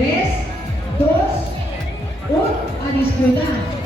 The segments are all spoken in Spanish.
3, 2, 1, a disfrutar.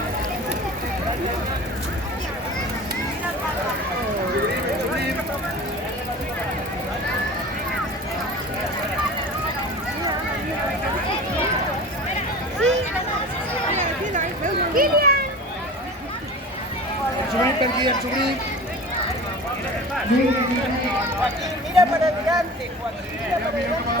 Mira para adelante, Joaquín, mira para adelante.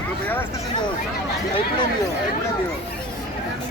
Atropellar a este señor. Hay premio, hay premio.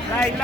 Like.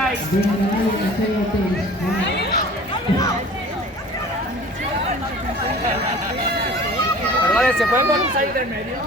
Pero vale, ¿se pueden salir del medio?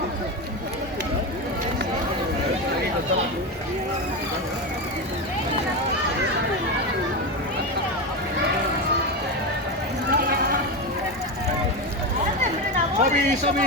Sobi.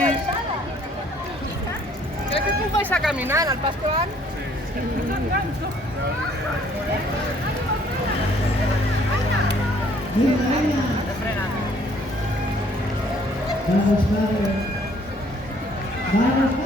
¿Creu que tu vais a caminar al Pascual? Vamos, padre. Vamos,